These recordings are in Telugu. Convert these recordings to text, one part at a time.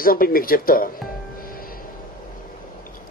ఎగ్జాంపుల్ మీకు చెప్తా.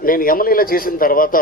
నేను యమలీల చేసిన తర్వాత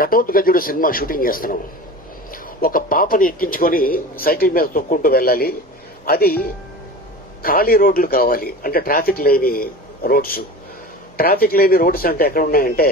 ఘటోత్కచుడు సినిమా షూటింగ్ చేస్తున్నాం. ఒక పాపని ఎక్కించుకొని సైకిల్ మీద తొక్కుంటూ వెళ్ళాలి. అది ఖాళీ రోడ్లు కావాలి, అంటే ట్రాఫిక్ లేని రోడ్స్. ట్రాఫిక్ లేని రోడ్స్ అంటే ఎక్కడ ఉన్నాయంటే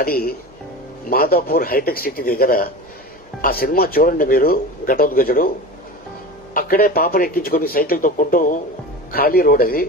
అది మాదాపూర్ హైటెక్ సిటీ దగ్గర. ఆ సినిమా చూడండి మీరు, ఘటోత్కచుడు. అక్కడే పాపను ఎక్కించుకొని సైకిల్ తొక్కుంటూ ఖాళీ రోడ్ అది.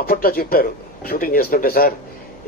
అప్పట్లో చెప్పారు షూటింగ్ చేస్తుంటే, సార్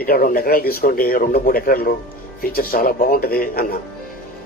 ఇక్కడ 2 ఎకరాలు తీసుకోండి, 2-3 ఎకరాలు, ఫీచర్స్ చాలా బాగుంటది అన్న.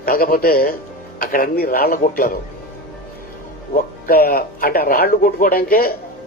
కాకపోతే అక్కడ అన్ని రాళ్ల గుట్లరు. అంటే ఆ రాళ్లు కొట్టుకోవడానికే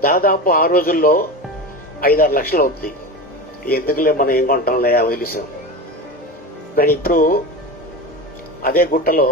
దాదాపు ఆ రోజుల్లో 5-6 లక్షలు అవుతుంది. ఎందుకులే మనం ఏం కొంటాంలే ఆ వయసు. కానీ ఇప్పుడు అదే గుట్టలో,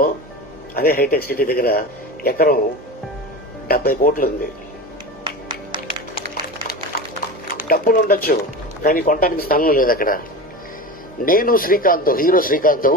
అదే హైటెక్ సిటీ దగ్గర ఎకరం 70 కోట్లు ఉంది. డబ్బులు ఉండొచ్చు, కానీ కొనడానికి స్థలం లేదు అక్కడ. నేను శ్రీకాంత్, హీరో శ్రీకాంత్,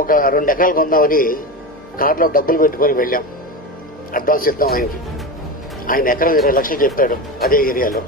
ఒక 2 ఎకరాలు కొందామని కార్లో డబ్బులు పెట్టుకొని వెళ్ళాం. అడ్వాన్స్ ఇద్దాం ఆయనకి. ఆయన ఎకరం 20 లక్షలు చెప్పాడు అదే ఏరియాలో.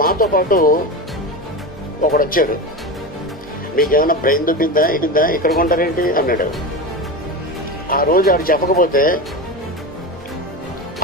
మాతో పాటు ఒకడు వచ్చాడు. మీకేమైనా బ్రెయిన్ దుబ్బిందా, ఇదిందా, ఇక్కడ కొంటారేంటి అన్నాడు. ఆ రోజు ఆడు చెప్పకపోతే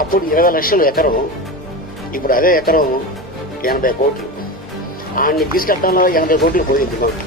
అప్పుడు 20 లక్షలు ఎకరం, ఇప్పుడు అదే ఎకరం 80 కోట్లు. ఆయన్ని తీసుకెళ్తాలో 80 కోట్లు పోయింది మాకు.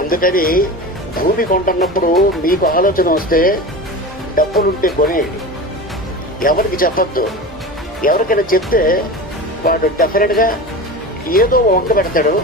అందుకని భూమి కొంటున్నప్పుడు మీకు ఆలోచన వస్తే డబ్బులుంటే కొనేయండి. ఎవరికి చెప్పొద్దు. ఎవరికైనా చెప్తే వాడు డెఫినెట్ గా ఏదో వంక పెడతాడు.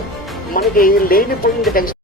మనకి లేనిపోయింది టెన్షన్.